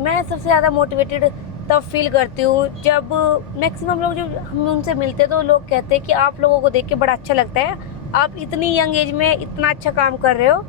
मैं सबसे ज़्यादा मोटिवेटेड तब फील करती हूँ जब मैक्सिमम लोग जो हम उनसे मिलते हैं तो लोग कहते हैं कि आप लोगों को देख के बड़ा अच्छा लगता है, आप इतनी यंग एज में इतना अच्छा काम कर रहे हो।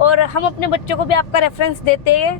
और हम अपने बच्चों को भी आपका रेफरेंस देते हैं।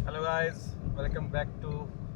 Hello guys, welcome back to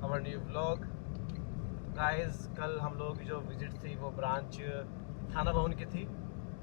our new vlog. Guys, कल हम लोग की जो विजिट थी वो ब्रांच थाना भवन की थी,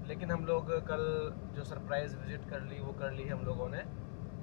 लेकिन हम लोग कल जो सरप्राइज़ विजिट कर ली हम लोगों ने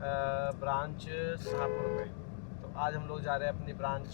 ब्रांच शाहपुर में। तो आज हम लोग जा रहे हैं अपनी ब्रांच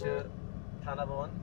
थाना भवन।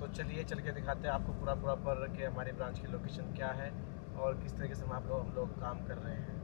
तो चलिए चल के दिखाते हैं आपको पूरा पर कि हमारी ब्रांच की लोकेशन क्या है और किस तरीके से हम लोग काम कर रहे हैं।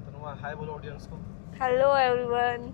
तो नुआ हाय बोलो ऑडियंस को। Hello everyone.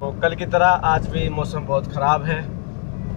तो कल की तरह आज भी मौसम बहुत ख़राब है,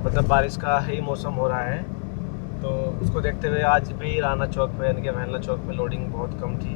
मतलब बारिश का ही मौसम हो रहा है। तो उसको देखते हुए आज भी राना चौक पे यानी कि महला चौक पे लोडिंग बहुत कम थी।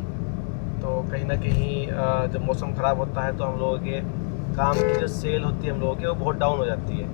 तो कहीं ना कहीं जब मौसम ख़राब होता है तो हम लोगों के काम की जो सेल होती है हम लोगों की वो बहुत डाउन हो जाती है।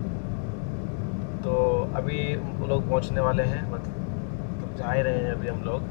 तो अभी वो लोग पहुंचने वाले हैं, मतलब जा ही रहे हैं अभी हम लोग।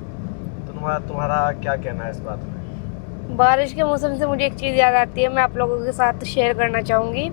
तो तुम्हारा क्या कहना है इस बात में? बारिश के मौसम से मुझे एक चीज़ याद आती है, मैं आप लोगों के साथ शेयर करना चाहूँगी।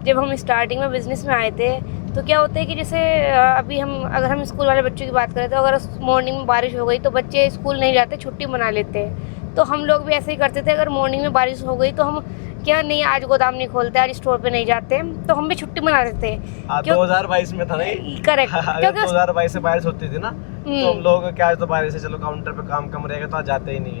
जब हम स्टार्टिंग में बिज़नेस में आए थे तो क्या होता है कि जैसे अभी अगर हम स्कूल वाले बच्चों की बात करें तो अगर मॉर्निंग में बारिश हो गई तो बच्चे स्कूल नहीं जाते, छुट्टी मना लेते हैं। तो हम लोग भी ऐसे ही करते थे, अगर मॉर्निंग में बारिश हो गई तो हम क्या नहीं, आज गोदाम नहीं खोलते, आज स्टोर पे नहीं जाते, तो हम भी छुट्टी मना देते हैं। 2022 में था नहीं? करेक्ट। अगर क्योंकि 2022 से बारिश होती थी ना तो हम लोग क्या, तो बारिश से चलो काउंटर पे काम कम रहेगा तो आज जाते ही नहीं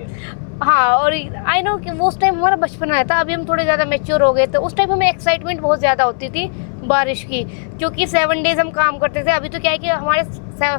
है। हाँ, और आई नो कि वो उस टाइम हमारा बचपन आया था, अभी हम थोड़े ज़्यादा मैच्योर हो गए तो उस टाइम हमें एक्साइटमेंट बहुत ज़्यादा होती थी बारिश की, क्योंकि 7 डेज हम काम करते थे। अभी तो क्या है कि हमारे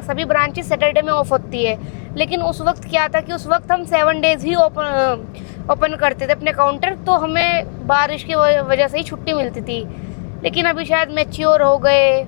सभी ब्रांचेस सैटरडे में ऑफ होती है, लेकिन उस वक्त क्या था कि उस वक्त हम 7 डेज ही ओपन करते थे अपने काउंटर, तो हमें बारिश की वजह से ही छुट्टी मिलती थी। लेकिन अभी शायद मैच्योर हो गए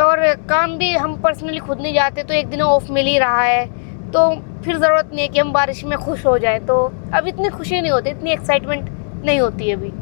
और काम भी हम पर्सनली खुद नहीं जाते तो एक दिन ऑफ मिल ही रहा है, तो फिर ज़रूरत नहीं है कि हम बारिश में खुश हो जाए। तो अब इतनी खुशी नहीं होती, इतनी एक्साइटमेंट नहीं होती अभी।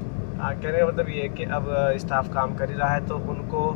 कहने का मतलब ये है कि अब स्टाफ काम कर ही रहा है तो उनको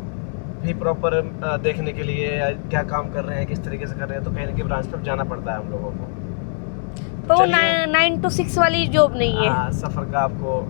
भी प्रॉपर देखने के लिए क्या काम कर रहे हैं, किस तरीके से कर रहे हैं, तो कहीं ना कहीं ब्रांच पर जाना पड़ता है हम लोगों को। तो वो चलिए 9 to 6 वाली जॉब नहीं है। सफ़र का आपको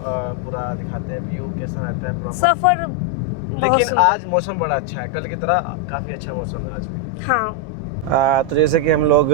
पूरा दिखाते हैं, व्यू कैसा रहता है प्रॉपर। सफ़र बहुत लेकिन सुंदर। आज मौसम बड़ा अच्छा है, कल की तरह काफ़ी अच्छा मौसम है आज भी। हाँ, तो जैसे कि हम लोग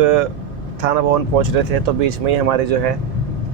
थाना भवन पहुंच रहे थे तो बीच में ही हमारी जो है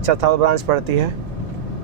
चरथावल ब्रांच पड़ती है।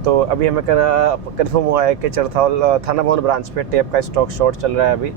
तो अभी हमें कन्फर्म हुआ है कि चरथावल थाना भवन ब्रांच पे टेप का स्टॉक शॉर्ट चल रहा है अभी।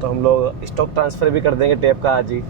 तो हम लोग स्टॉक ट्रांसफ़र भी कर देंगे टेप का आज ही।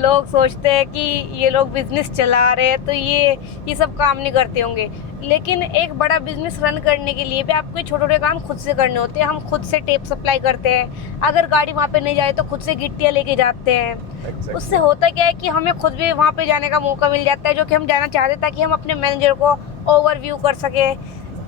लोग सोचते हैं कि ये लोग बिजनेस चला रहे हैं तो ये सब काम नहीं करते होंगे, लेकिन एक बड़ा बिजनेस रन करने के लिए भी आपको छोटे छोटे काम खुद से करने होते हैं। हम खुद से टेप सप्लाई करते हैं, अगर गाड़ी वहाँ पे नहीं जाए तो खुद से गिट्टियाँ लेके जाते हैं। उससे होता क्या है कि हमें खुद भी वहाँ पे जाने का मौका मिल जाता है, जो कि हम जाना चाहते हैं, ताकि हम अपने मैनेजर को ओवरव्यू कर सके,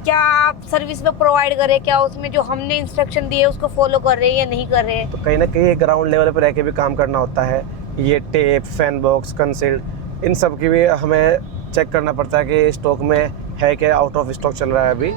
क्या आप सर्विस में प्रोवाइड करें, क्या उसमें जो हमने इंस्ट्रक्शन दिए उसको फॉलो कर रहे हैं या नहीं कर रहे हैं। तो कहीं ना कहीं ग्राउंड लेवल पर रह के भी काम करना होता है। ये टेप, फैन बॉक्स, कंसील्ड, इन सब की भी हमें चेक करना पड़ता है कि स्टॉक में है क्या, आउट ऑफ स्टॉक चल रहा है अभी।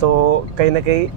तो कहीं ना कहीं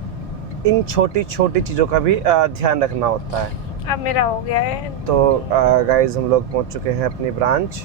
इन छोटी छोटी चीज़ों का भी ध्यान रखना होता है। अब मेरा हो गया है। तो गाइस, हम लोग पहुंच चुके हैं अपनी ब्रांच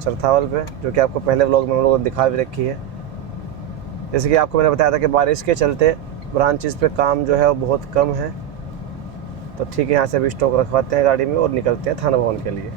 चरथावल पे, जो कि आपको पहले व्लॉग में हम लोगों ने दिखा भी रखी है। जैसे कि आपको मैंने बताया था कि बारिश के चलते ब्रांचेस पे काम जो है वो बहुत कम है। तो ठीक है, यहाँ से अभी स्टॉक रखवाते हैं गाड़ी में और निकलते हैं थाना भवन के लिए।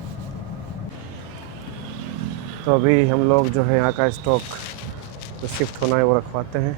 तो अभी हम लोग जो है यहाँ का स्टॉक जो शिफ्ट होना है वो रखवाते हैं।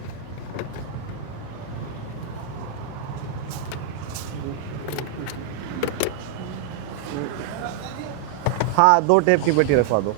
हाँ, 2 टेप की पेटी रखवा दो।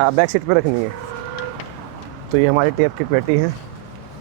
बैक सीट पे रखनी है। तो ये हमारी टेप की पेटी है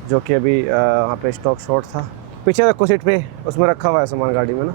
जो कि अभी वहाँ पे स्टॉक शॉर्ट था। पीछे रखो सीट पे, उसमें रखा हुआ है सामान गाड़ी में ना।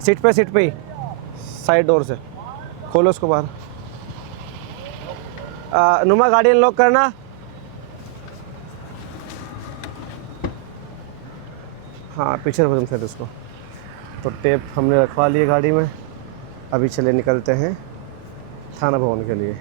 सीट पे ही साइड डोर से खोलो उसको बाहर। नुमा, गाड़ी अनलॉक करना। हाँ, पीछे रखो तुम शायद उसको। तो टेप हमने रखवा ली गाड़ी में। अभी चले निकलते हैं थाना भवन के लिए।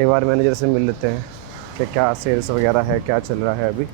एक बार मैनेजर से मिल लेते हैं कि क्या सेल्स वगैरह है, क्या चल रहा है अभी।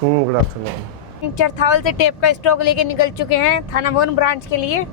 Good afternoon. चरथावल से टेप का स्टॉक लेके निकल चुके हैं थाना भवन ब्रांच के लिए।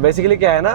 बेसिकली क्या है ना,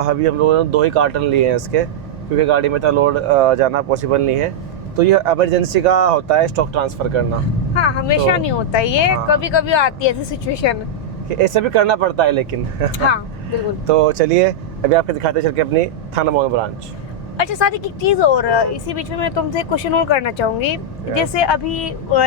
अभी हम लोगों ने 2 ही कार्टन लिए हैं इसके, क्योंकि गाड़ी में इतना लोड जाना पॉसिबल नहीं है। तो ये इमरजेंसी का होता है स्टॉक ट्रांसफ़र करना। हाँ, हमेशा तो, नहीं होता ये, हाँ, कभी कभी आती है ऐसी सिचुएशन। ऐसे भी करना पड़ता है लेकिन। हाँ बिल्कुल। तो चलिए अभी आपको दिखाते चल के अपनी थाना भवन ब्रांच। अच्छा सादिक, एक चीज़ और इसी बीच में मैं तुमसे क्वेश्चन और करना चाहूँगी। जैसे अभी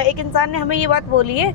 एक इंसान ने हमें ये बात बोली है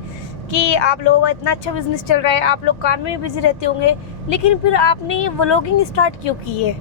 कि आप लोगों का इतना अच्छा बिजनेस चल रहा है, आप लोग काम में भी बिजी रहते होंगे, लेकिन फिर आपने ये व्लॉगिंग स्टार्ट क्यों की है?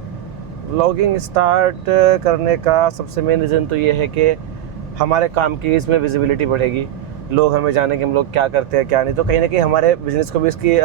व्लॉगिंग स्टार्ट करने का सबसे मेन रीज़न तो ये है कि हमारे काम की इसमें विजिबिलिटी बढ़ेगी, लोग हमें जाने कि हम लोग क्या करते हैं क्या नहीं। तो कहीं ना कहीं हमारे बिज़नेस को भी इसकी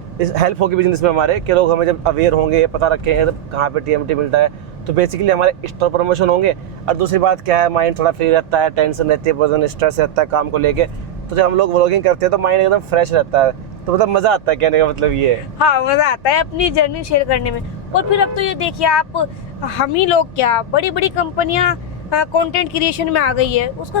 इस हेल्प होगी बिज़नेस में हमारे, कि लोग हमें जब अवेयर होंगे, पता रखेंगे कहाँ पे TMT मिलता है, तो बेसिकली हमारे स्टोर प्रमोशन होंगे। और दूसरी बात क्या है, माइंड थोड़ा फ्री रहता है, टेंशन रहती है, पर्सन स्ट्रेस रहता है काम को लेके। तो जब हम लोग व्लॉगिंग करते हैं तो माइंड एकदम फ्रेश रहता है, तो मतलब मज़ा आता है, कहने का मतलब ये है। हाँ, मज़ा आता है अपनी जर्नी शेयर करने में। और फिर अब तो ये देखिए आप, हम ही लोग क्या, बड़ी बड़ी कंपनियां कंटेंट क्रिएशन में आ गई है। उसका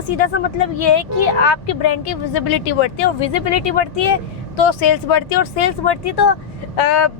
सीधा सा मतलब ये है कि आपके ब्रांड की विजिबिलिटी बढ़ती है, और विजिबिलिटी बढ़ती है तो सेल्स बढ़ती है, और सेल्स बढ़ती है तो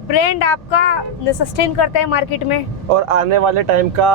ब्रांड आपका सस्टेन करता है मार्केट में। और आने वाले टाइम का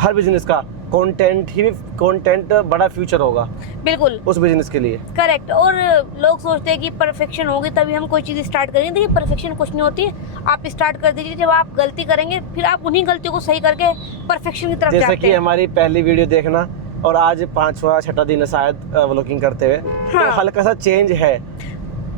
हर बिजनेस का कंटेंट बड़ा फ्यूचर होगा बिल्कुल उस बिजनेस के लिए। करेक्ट। और लोग सोचते हैं कि परफेक्शन होगी तभी हम कोई चीज़ स्टार्ट करेंगे। देखिए परफेक्शन कुछ नहीं होती, आप स्टार्ट कर दीजिए। जब आप गलती करेंगे फिर आप उन्हीं गलतियों को सही करके परफेक्शन की तरफ जाते हैं। जैसे कि हमारी पहली वीडियो देखना और आज 5वां 6वां दिन है शायद व्लॉगिंग करते हुए, हाँ। तो हल्का सा चेंज है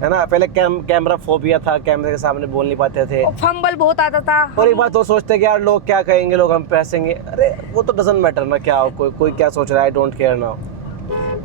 ना। पहले कैमरा फोबिया था, कैमरे के सामने बोल नहीं पाते थे, फंबल बहुत आता था। और एक बात तो सोचते हैं कि यार लोग क्या कहेंगे, लोग हम पैसेंगे। अरे वो तो डजंट मैटर ना, क्या हो, कोई क्या सोच रहा है, आई डोंट केयर नाउ।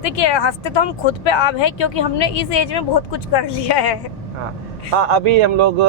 देखिए हंसते तो हम खुद पे अब है, क्योंकि हमने इस एज में बहुत कुछ कर लिया है। हाँ, अभी हम लोग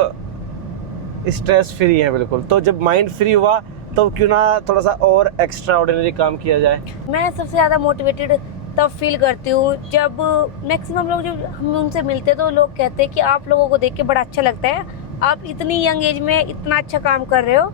स्ट्रेस फ्री हैं बिल्कुल। तो जब माइंड फ्री हुआ तो क्यों ना थोड़ा सा और एक्स्ट्रा ऑर्डिनरी काम किया जाए। मैं सबसे ज़्यादा मोटिवेटेड तब फील करती हूँ जब मैक्सिमम लोग, जब हम उनसे मिलते हैं तो लोग कहते हैं कि आप लोगों को देख के बड़ा अच्छा लगता है, आप इतनी यंग एज में इतना अच्छा काम कर रहे हो।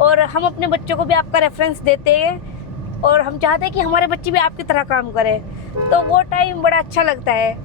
और हम अपने बच्चों को भी आपका रेफरेंस देते हैं, और हम चाहते हैं कि हमारे बच्चे भी आपकी तरह काम करें, तो वो टाइम बड़ा अच्छा लगता है।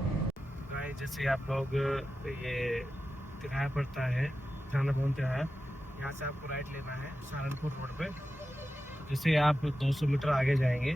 जैसे आप लोग, ये तिराहा पड़ता है थाना भवन तिराहा, यहाँ से आपको राइट लेना है सहारनपुर रोड पे। जैसे आप 200 मीटर आगे जाएंगे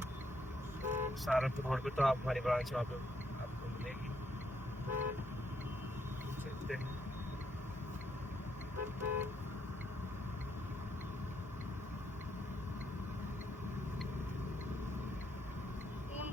सहारनपुर रोड पे, तो आप हमारी ब्रांच वहाँ पे आपको मिलेगी।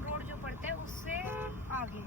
रोड जो पड़ता है उससे आगे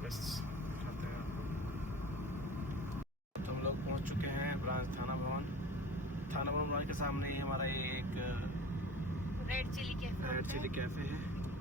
बस तो हम लोग पहुँच चुके हैं ब्रांच थाना भवन ब्रांच के सामने ही हमारा ये एक रेड चिली कैफे है।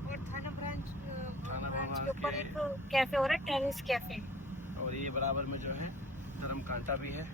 और थाना ब्रांच के ऊपर के- एक कैफे हो रहा है, टेनिस कैफे। और ये बराबर में जो है धर्म कांटा भी है,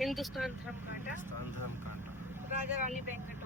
हिंदुस्तान धर्मकांटा, धर्म कांटा। Raja Rani banquet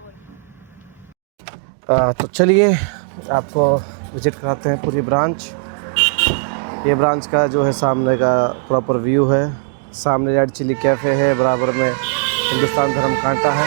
hall. तो चलिए आपको विजिट कराते हैं पूरी ब्रांच। ये ब्रांच का जो है सामने का प्रॉपर व्यू है। सामने रेड चिली कैफ़े है, बराबर में हिंदुस्तान धर्म कांटा है।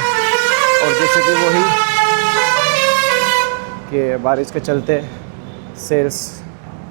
और जैसे कि वही कि बारिश के चलते सेल्स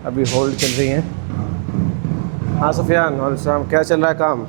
अभी होल्ड चल रही हैं। हाँ सुफियान और शाम, क्या चल रहा है काम?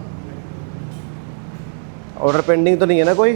ऑर्डर पेंडिंग तो नहीं है ना कोई?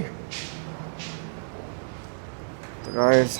तो गाइस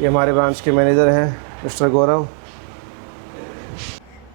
ये हमारे ब्रांच के मैनेजर हैं मिस्टर गौरव।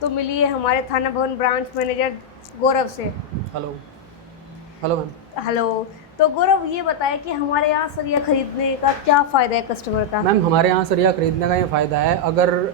तो मिलिए हमारे थाना भवन ब्रांच मैनेजर गौरव से। Hello ma'am. हेलो। तो गौरव ये बताएं कि हमारे यहाँ सरिया खरीदने का क्या फ़ायदा है कस्टमर का? मैम हमारे यहाँ सरिया खरीदने का ये फ़ायदा है, अगर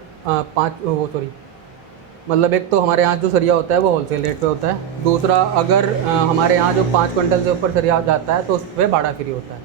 मतलब एक तो हमारे यहाँ जो सरिया होता है वो होलसेल रेट पे होता है। दूसरा, अगर हमारे यहाँ जो 5 क्विंटल से ऊपर सरिया जाता है तो उस पर भाड़ा फ्री होता है।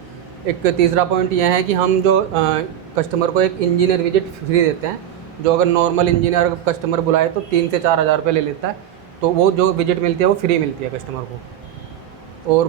एक तीसरा पॉइंट यह है कि हम जो कस्टमर को एक इंजीनियर विजिट फ्री देते हैं। जो अगर नॉर्मल इंजीनियर कस्टमर बुलाए तो 3 से 4 हज़ार रुपये ले लेता है, तो वो जो विजिट मिलती है वो फ्री मिलती है कस्टमर को। और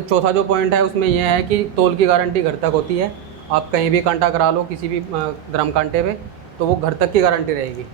चौथा जो पॉइंट है उसमें यह है कि तोल की गारंटी घर तक होती है। आप कहीं भी कांटा करा लो किसी भी धर्म कांटे पे, तो वो घर तक की गारंटी रहेगी।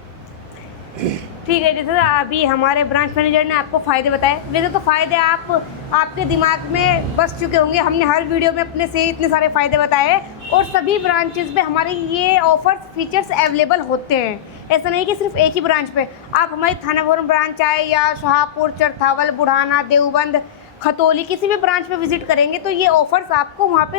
ठीक है, जैसे अभी हमारे ब्रांच मैनेजर ने आपको फ़ायदे बताए, वैसे तो फ़ायदे आपके दिमाग में बस चुके होंगे। हमने हर वीडियो में अपने से इतने सारे फ़ायदे बताए और सभी ब्रांचेस पे हमारे ये ऑफर्स फीचर्स अवेलेबल होते हैं। ऐसा नहीं कि सिर्फ एक ही ब्रांच पे, आप हमारी थाना भवन ब्रांच आए या शाहपुर, चरथावल, बुढ़ाना, देवबंद, खतौली, किसी भी ब्रांच पे विजिट करेंगे तो ये ऑफ़र्स आपको वहाँ पे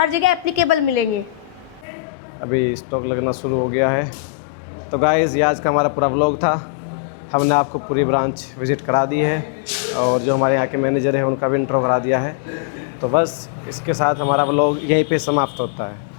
हर जगह एप्लीकेबल मिलेंगे। अभी स्टॉक लगना शुरू हो गया है। तो गाइज़ ये आज का हमारा पूरा व्लॉग था। हमने आपको पूरी ब्रांच विज़िट करा दी है और जो हमारे यहाँ के मैनेजर हैं उनका भी इंट्रो करा दिया है। तो बस इसके साथ हमारा व्लॉग यहीं पे समाप्त होता है।